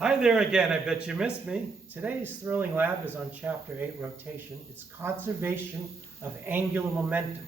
Hi there again, I bet you missed me. Today's thrilling lab is on Chapter 8, Rotation. It's conservation of angular momentum.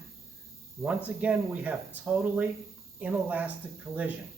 Once again, we have totally inelastic collision.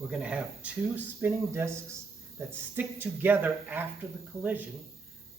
We're going to have two spinning disks that stick together after the collision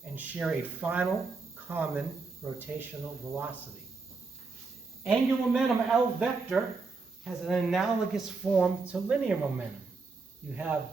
and share a final common rotational velocity. Angular momentum, L vector, has an analogous form to linear momentum. You have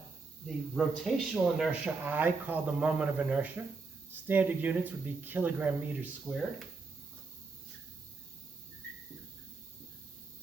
the rotational inertia I, called the moment of inertia. Standard units would be kilogram meters squared,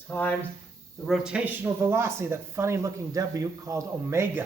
times the rotational velocity, that funny looking W called omega.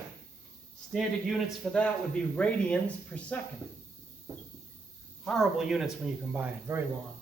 Standard units for that would be radians per second. Horrible units when you combine it, very long.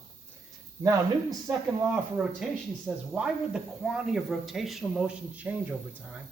Now, Newton's second law for rotation says, why would the quantity of rotational motion change over time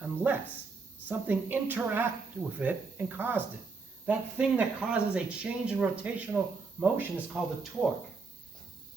unless something interacted with it and caused it? That thing that causes a change in rotational motion is called a torque.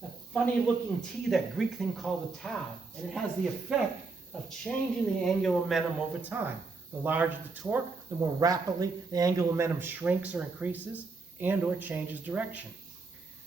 A funny looking T, that Greek thing called a tau, and it has the effect of changing the angular momentum over time. The larger the torque, the more rapidly the angular momentum shrinks or increases and or changes direction.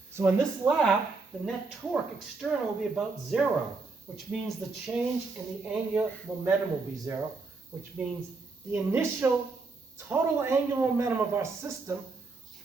So in this lab, the net torque external will be about 0, which means the change in the angular momentum will be 0, which means the initial total angular momentum of our system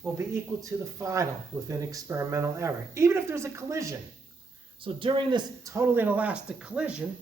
will be equal to the final within experimental error, even if there's a collision. So during this totally inelastic collision,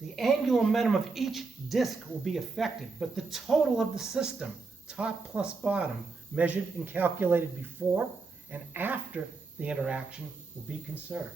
the angular momentum of each disk will be affected, but the total of the system, top plus bottom, measured and calculated before and after the interaction, will be conserved.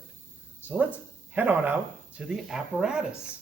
So let's head on out to the apparatus.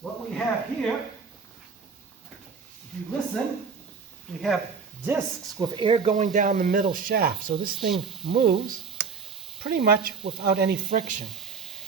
What we have here, if you listen, we have discs with air going down the middle shaft. So this thing moves pretty much without any friction.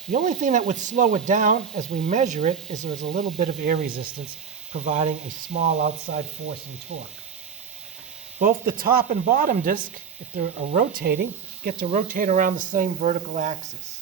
The only thing that would slow it down as we measure it is there's a little bit of air resistance providing a small outside force and torque. Both the top and bottom disc, if they're rotating, get to rotate around the same vertical axis.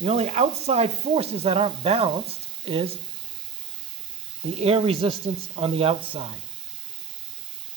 The only outside forces that aren't balanced is the air resistance on the outside.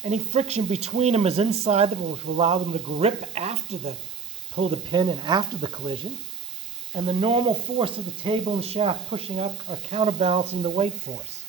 Any friction between them is inside them, which will allow them to grip after pull the pin and after the collision. And the normal force of the table and shaft pushing up are counterbalancing the weight force.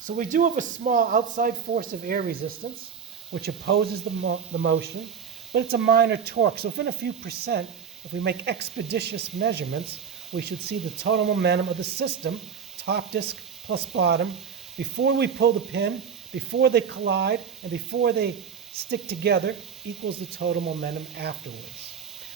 So we do have a small outside force of air resistance, which opposes the motion, but it's a minor torque. So within a few percent, if we make expeditious measurements, we should see the total momentum of the system, top disc plus bottom, before we pull the pin, before they collide, and before they stick together, equals the total momentum afterwards.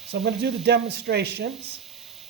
So I'm going to do the demonstrations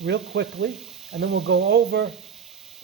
real quickly, and then we'll go over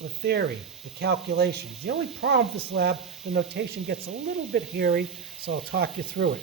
the theory, the calculations. The only problem with this lab, the notation gets a little bit hairy, so I'll talk you through it.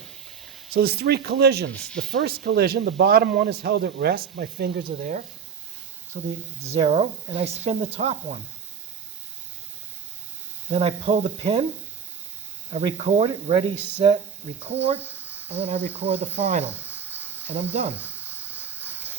So there's 3 collisions. The first collision, the bottom one is held at rest. My fingers are there. So the 0, and I spin the top one. Then I pull the pin, I record it, ready, set, record, and then I record the final, and I'm done.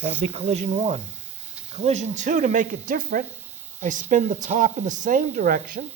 That'll be collision 1. Collision 2, to make it different, I spin the top in the same direction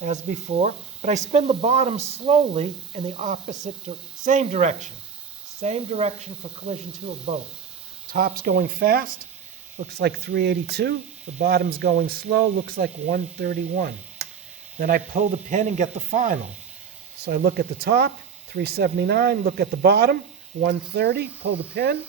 as before, but I spin the bottom slowly in the same direction. Same direction for collision 2 of both. Top's going fast, looks like 382. The bottom's going slow, looks like 131. Then I pull the pin and get the final. So I look at the top, 379, look at the bottom, 130, pull the pin.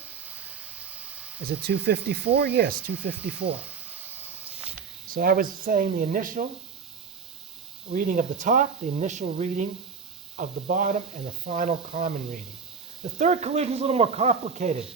Is it 254? Yes, 254. So I was saying the initial reading of the top, the initial reading of the bottom, and the final common reading. The third collision is a little more complicated.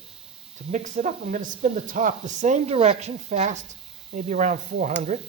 To mix it up, I'm going to spin the top the same direction, fast, maybe around 400.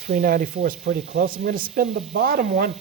394 is pretty close. I'm going to spin the bottom one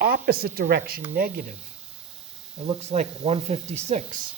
opposite direction, negative. It looks like 156.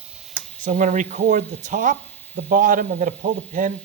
So I'm going to record the top, the bottom. I'm going to pull the pin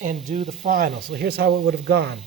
and do the final. So here's how it would have gone.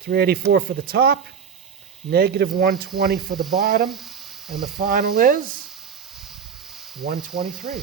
384 for the top, negative 120 for the bottom, and the final is 123.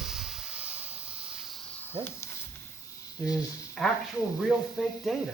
Okay? There's actual real fake data.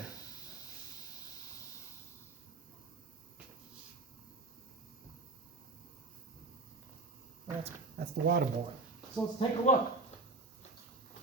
That's the water board. So let's take a look.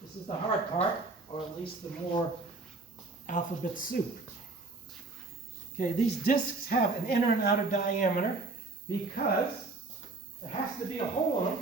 This is the hard part, or at least the more alphabet soup. Okay, these discs have an inner and outer diameter because there has to be a hole in them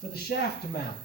for the shaft to mount.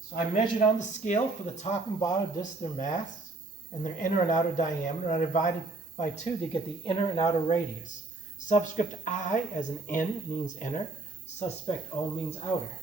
So I measured on the scale for the top and bottom disc their mass and their inner and outer diameter, and I divided by 2 to get the inner and outer radius. Subscript I as an N means inner, suspect O means outer.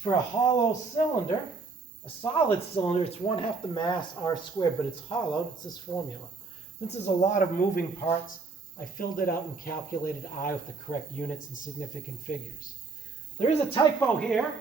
For a hollow cylinder, a solid cylinder, it's 1/2 the mass r squared, but it's hollowed. It's this formula. Since there's a lot of moving parts, I filled it out and calculated I with the correct units and significant figures. There is a typo here.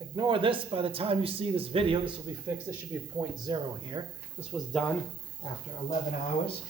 Ignore this. By the time you see this video, this will be fixed. There should be a 0.0 here. This was done after 11 hours.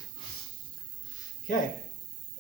Okay,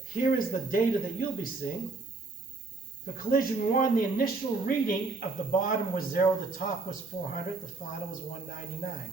here is the data that you'll be seeing. For collision 1, the initial reading of the bottom was 0, the top was 400, the final was 199.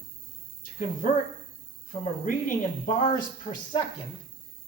To convert from a reading in bars per second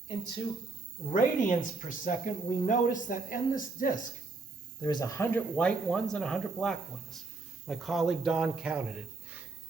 into radians per second, we notice that in this disk, there's 100 white ones and 100 black ones. My colleague Don counted it.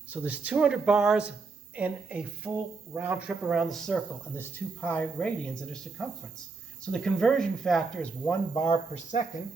So there's 200 bars and a full round trip around the circle, and there's 2 pi radians in their circumference. So the conversion factor is 1 bar per second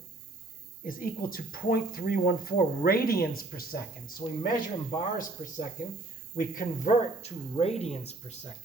is equal to 0.314 radians per second. So we measure in bars per second, we convert to radians per second.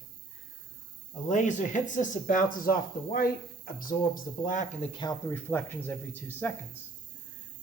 A laser hits this, it bounces off the white, absorbs the black, and they count the reflections every 2 seconds.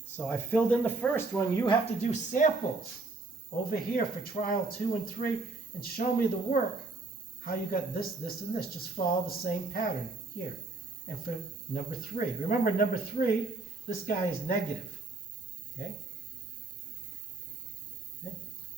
So I filled in the first one. You have to do samples over here for trial 2 and 3 and show me the work, how you got this, this, and this. Just follow the same pattern here. And for number 3, remember number 3, this guy is negative, okay?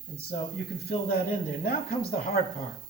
And so you can fill that in there. Now comes the hard part.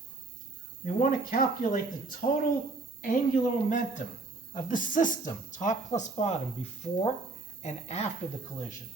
We want to calculate the total angular momentum of the system, top plus bottom, before and after the collision.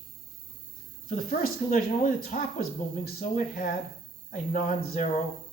For the first collision, only the top was moving, so it had a non-zero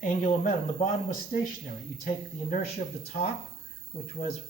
angular momentum. The bottom was stationary. You take the inertia of the top, which was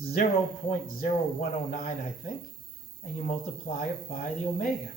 0.0109, I think, and you multiply it by the omega,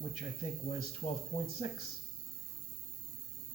which I think was 12.6.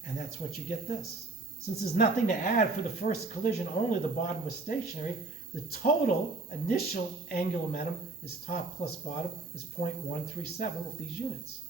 And that's what you get this. Since there's nothing to add for the first collision, only the bottom was stationary, the total initial angular momentum is top plus bottom is 0.137 with these units.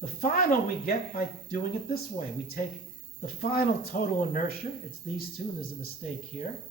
The final we get by doing it this way. We take the final total inertia, it's these two, and there's a mistake here.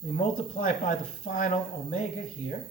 We multiply it by the final omega here,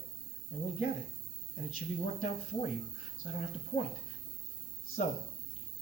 and we get it. And it should be worked out for you, so I don't have to point. So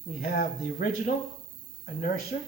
we have the original inertia.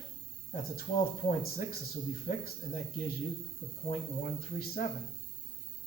That's a 12.6. This will be fixed, and that gives you the 0.137.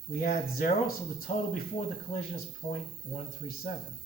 We add 0, so the total before the collision is 0.137.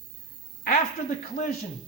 After the collision,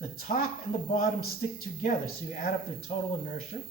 the top and the bottom stick together, so you add up their total inertia,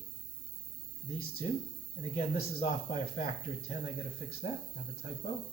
these two, and again, this is off by a factor of 10. I got to fix that, have a typo,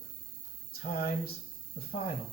times the final.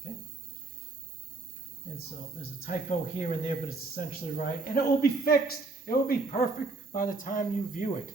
Okay? And so there's a typo here and there, but it's essentially right. And it will be fixed. It will be perfect by the time you view it,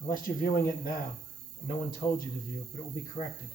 unless you're viewing it now. No one told you to view it, but it will be corrected.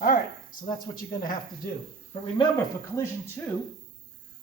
All right, so that's what you're going to have to do. But remember, for collision 2,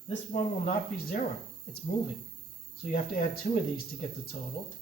this one will not be 0. It's moving. So you have to add 2 of these to get the total.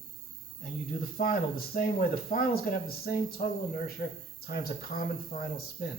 And you do the final the same way. The final is going to have the same total inertia times a common final spin.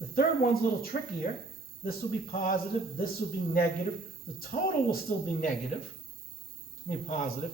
The third one's a little trickier. This will be positive. This will be negative. The total will still be negative. I mean positive.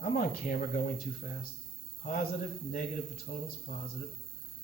I'm on camera going too fast. Positive, negative, the total's positive.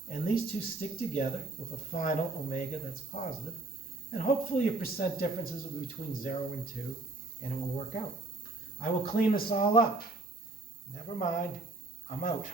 And these two stick together with a final omega that's positive. And hopefully your percent differences will be between 0 and 2, and it will work out. I will clean this all up. Never mind, I'm out.